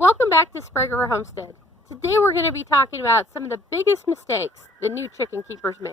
Welcome back to Sprague Homestead. Today we're going to be talking about some of the biggest mistakes that new chicken keepers make.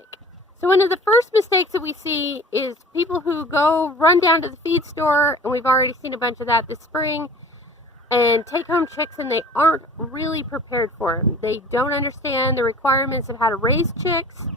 So one of the first mistakes that we see is people who go run down to the feed store, and we've already seen a bunch of that this spring, and take home chicks and they aren't really prepared for them. They don't understand the requirements of how to raise chicks.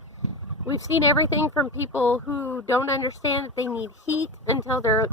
We've seen everything from people who don't understand that they need heat until they're,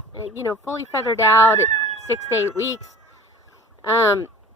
fully feathered out at 6 to 8 weeks.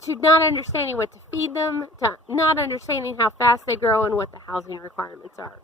To not understanding what to feed them, to not understanding how fast they grow and what the housing requirements are.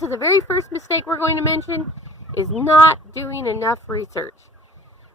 So the very first mistake we're going to mention is not doing enough research.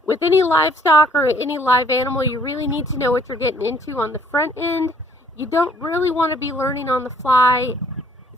With any livestock or any live animal, you really need to know what you're getting into on the front end. You don't really want to be learning on the fly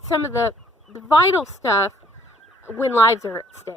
some of the vital stuff when lives are at stake.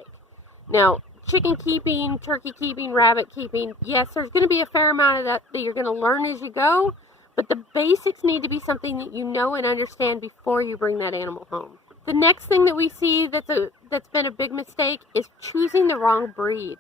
Now, chicken keeping, turkey keeping, rabbit keeping, yes, there's going to be a fair amount of that you're going to learn as you go, but the basics need to be something that you know and understand before you bring that animal home. The next thing that we see that's been a big mistake is choosing the wrong breed.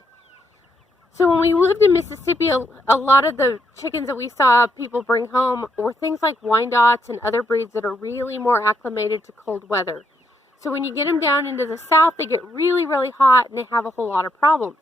So when we lived in Mississippi, a lot of the chickens that we saw people bring home were things like Wyandottes and other breeds that are really more acclimated to cold weather. So when you get them down into the south, they get really, really hot and they have a whole lot of problems.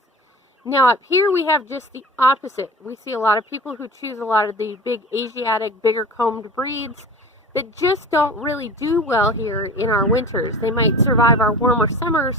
Now up here we have just the opposite. We see a lot of people who choose a lot of the big Asiatic, bigger combed breeds that just don't really do well here in our winters. They might survive our warmer summers,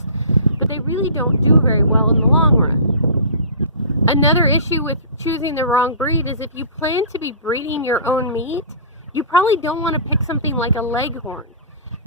but they really don't do very well in the long run. Another issue with choosing the wrong breed is if you plan to be breeding your own meat, you probably don't want to pick something like a Leghorn.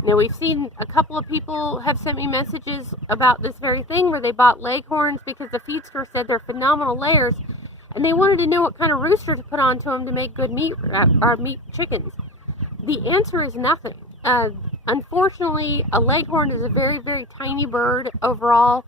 Now, we've seen a couple of people have sent me messages about this very thing where they bought Leghorns because the feed store said they're phenomenal layers, and they wanted to know what kind of rooster to put onto them to make good meat chickens. The answer is nothing. Unfortunately, a Leghorn is a very, very tiny bird overall.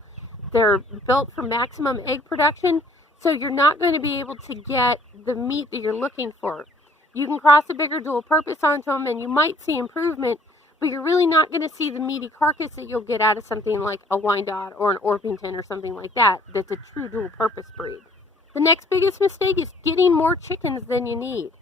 They're built for maximum egg production, so you're not going to be able to get the meat that you're looking for. You can cross a bigger dual purpose onto them, and you might see improvement, but you're really not going to see the meaty carcass that you'll get out of something like a Wyandotte or an Orpington or something like that that's a true dual purpose breed. The next biggest mistake is getting more chickens than you need.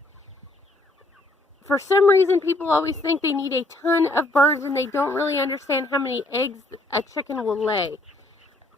For some reason, people always think they need a ton of birds and they don't really understand how many eggs a chicken will lay.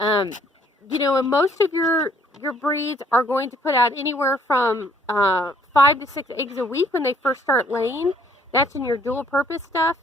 And most of your breeds are going to put out anywhere from 5 to 6 eggs a week when they first start laying. That's in your dual purpose stuff.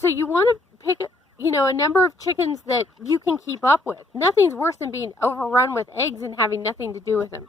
So you want to pick, a number of chickens that you can keep up with. Nothing's worse than being overrun with eggs and having nothing to do with them.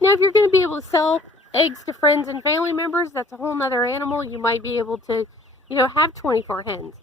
Now, if you're going to be able to sell eggs to friends and family members, that's a whole nother animal. You might be able to, have 24 hens.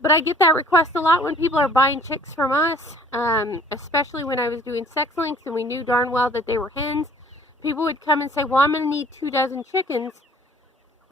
But I get that request a lot when people are buying chicks from us, especially when I was doing sex links and we knew darn well that they were hens. People would come and say, well, I'm going to need 24 chickens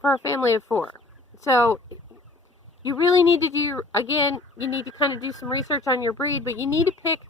for a family of 4. So you really need to you need to kind of do some research on your breed, but you need to pick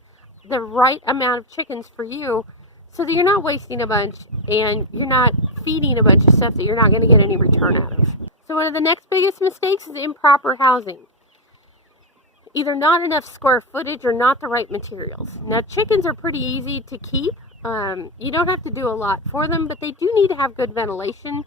the right amount of chickens for you so that you're not wasting a bunch and you're not feeding a bunch of stuff that you're not going to get any return out of. So one of the next biggest mistakes is improper housing. Either not enough square footage or not the right materials. Now, chickens are pretty easy to keep. You don't have to do a lot for them, but they do need to have good ventilation.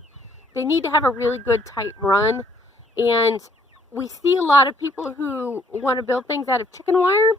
They need to have a really good tight run. And we see a lot of people who want to build things out of chicken wire.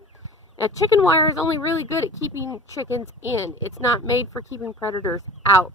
Now, chicken wire is only really good at keeping chickens in. It's not made for keeping predators out.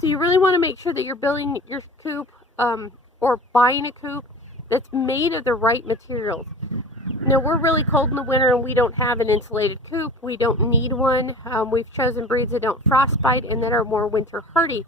So you really want to make sure that you're building your coop or buying a coop that's made of the right materials. Now, we're really cold in the winter and we don't have an insulated coop. We don't need one. We've chosen breeds that don't frostbite and that are more winter hardy.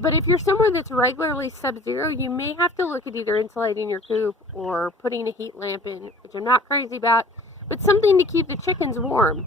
But if you're somewhere that's regularly sub-zero, you may have to look at either insulating your coop or putting a heat lamp in, which I'm not crazy about, but something to keep the chickens warm.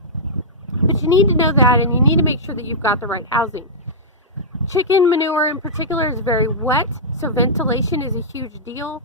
But you need to know that, and you need to make sure that you've got the right housing. Chicken manure in particular is very wet, so ventilation is a huge deal.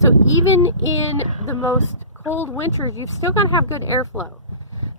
So even in the most cold winters, you've still got to have good airflow.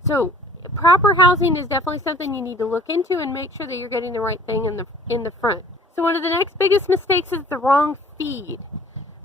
So proper housing is definitely something you need to look into and make sure that you're getting the right thing in the front. So one of the next biggest mistakes is the wrong feed.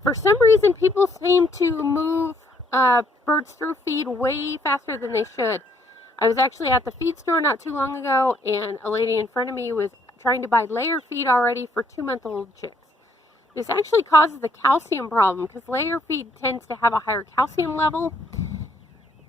For some reason, people seem to move birds through feed way faster than they should. I was actually at the feed store not too long ago, and a lady in front of me was trying to buy layer feed already for 2-month-old chicks. This actually causes a calcium problem because layer feed tends to have a higher calcium level.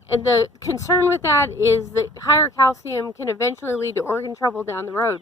And the concern with that is that higher calcium can eventually lead to organ trouble down the road.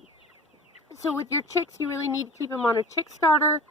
So with your chicks, you really need to keep them on a chick starter.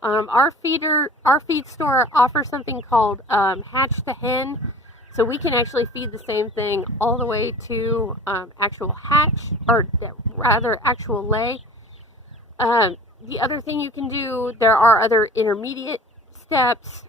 Our feed store offers something called hatch to hen. So we can actually feed the same thing all the way to actual hatch, or rather actual lay. The other thing you can do, there are other intermediate steps.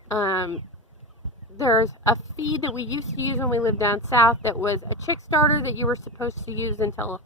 There's a feed that we used to use when we lived down south that was a chick starter that you were supposed to use until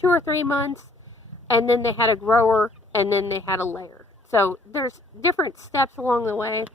2 or 3 months. And then they had a grower, and then they had a layer. So there's different steps along the way.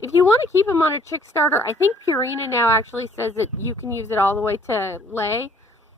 If you want to keep them on a chick starter, I think Purina now actually says that you can use it all the way to lay.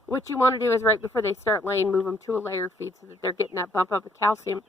What you want to do is right before they start laying, move them to a layer feed so that they're getting that bump up of calcium.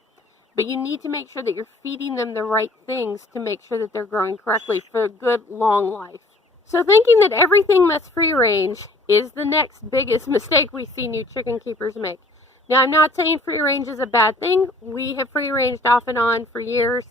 But you need to make sure that you're feeding them the right things to make sure that they're growing correctly for a good long life. So thinking that everything must free range is the next biggest mistake we see new chicken keepers make. Now, I'm not saying free range is a bad thing. We have free ranged off and on for years.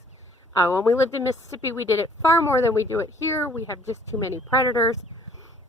When we lived in Mississippi, we did it far more than we do it here. We have just too many predators.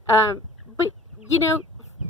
But, you know,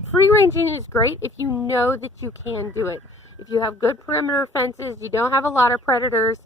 free ranging is great if you know that you can do it. If you have good perimeter fences, you don't have a lot of predators,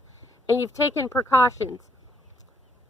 and you've taken precautions.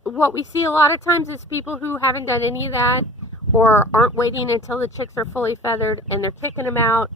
What we see a lot of times is people who haven't done any of that or aren't waiting until the chicks are fully feathered and they're kicking them out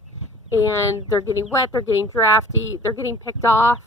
and they're getting wet, they're getting drafty, they're getting picked off.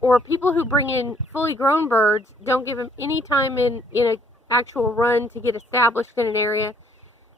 Or people who bring in fully grown birds, don't give them any time in an actual run to get established in an area,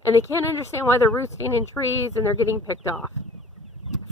and they can't understand why they're roosting in trees and they're getting picked off.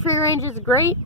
Free range is great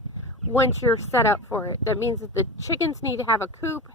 once you're set up for it. That means that the chickens need to have a coop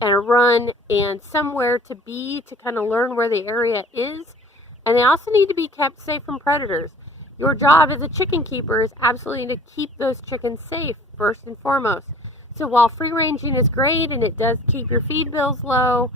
and a run and somewhere to be to kind of learn where the area is. And they also need to be kept safe from predators. Your job as a chicken keeper is absolutely to keep those chickens safe first and foremost. So while free ranging is great and it does keep your feed bills low,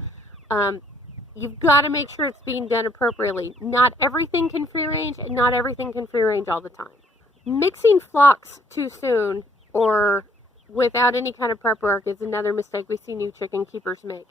you've got to make sure it's being done appropriately. Not everything can free range and not everything can free range all the time. Mixing flocks too soon or without any kind of prep work is another mistake we see new chicken keepers make.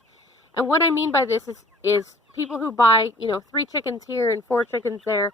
And what I mean by this is people who buy, 3 chickens here and 4 chickens there,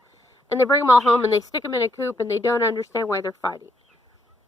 and they bring them all home and they stick them in a coop and they don't understand why they're fighting.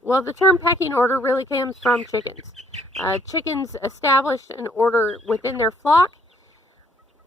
Well, the term pecking order really comes from chickens. Chickens establish an order within their flock.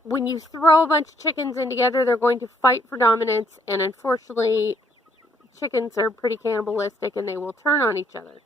When you throw a bunch of chickens in together, they're going to fight for dominance, and unfortunately, chickens are pretty cannibalistic and they will turn on each other.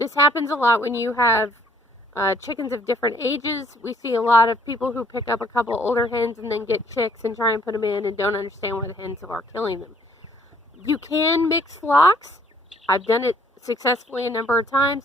This happens a lot when you have chickens of different ages. We see a lot of people who pick up a couple older hens and then get chicks and try and put them in and don't understand why the hens are killing them. You can mix flocks. I've done it successfully a number of times.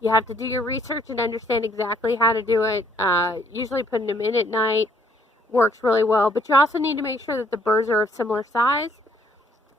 You have to do your research and understand exactly how to do it. Usually putting them in at night works really well, but you also need to make sure that the birds are of similar size.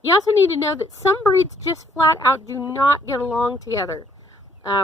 You also need to know that some breeds just flat out do not get along together.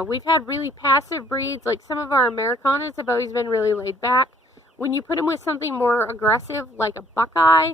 We've had really passive breeds, like some of our Americanas have always been really laid back. When you put them with something more aggressive, like a Buckeye,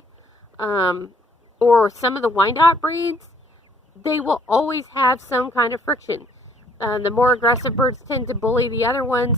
or some of the Wyandotte breeds, they will always have some kind of friction. The more aggressive birds tend to bully the other ones.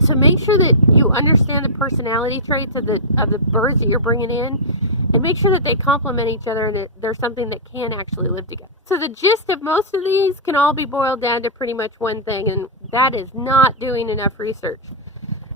So make sure that you understand the personality traits of the birds that you're bringing in, and make sure that they complement each other and that there's something that can actually live together. So the gist of most of these can all be boiled down to pretty much one thing, and that is not doing enough research.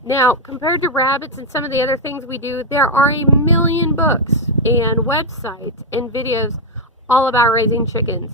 Now, compared to rabbits and some of the other things we do, there are a million books and websites and videos all about raising chickens.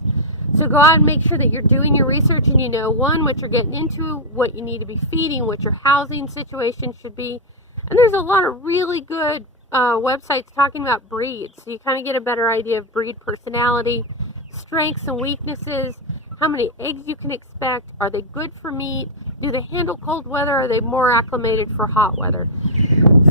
So go out and make sure that you're doing your research and you know, one, what you're getting into, what you need to be feeding, what your housing situation should be. And there's a lot of really good websites talking about breeds, so you kind of get a better idea of breed personality, strengths and weaknesses, how many eggs you can expect, are they good for meat, do they handle cold weather, are they more acclimated for hot weather.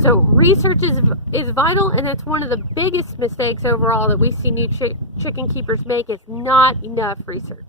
So research is vital, and it's one of the biggest mistakes overall that we see new chicken keepers make, is not enough research.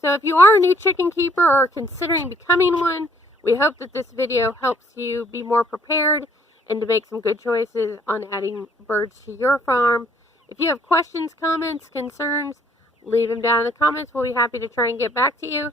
So if you are a new chicken keeper or considering becoming one, we hope that this video helps you be more prepared and to make some good choices on adding birds to your farm. If you have questions, comments, concerns, leave them down in the comments. We'll be happy to try and get back to you.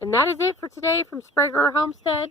And that is it for today from Sprague Homestead.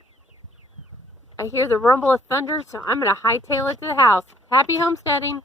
I hear the rumble of thunder, so I'm going to hightail it to the house. Happy homesteading!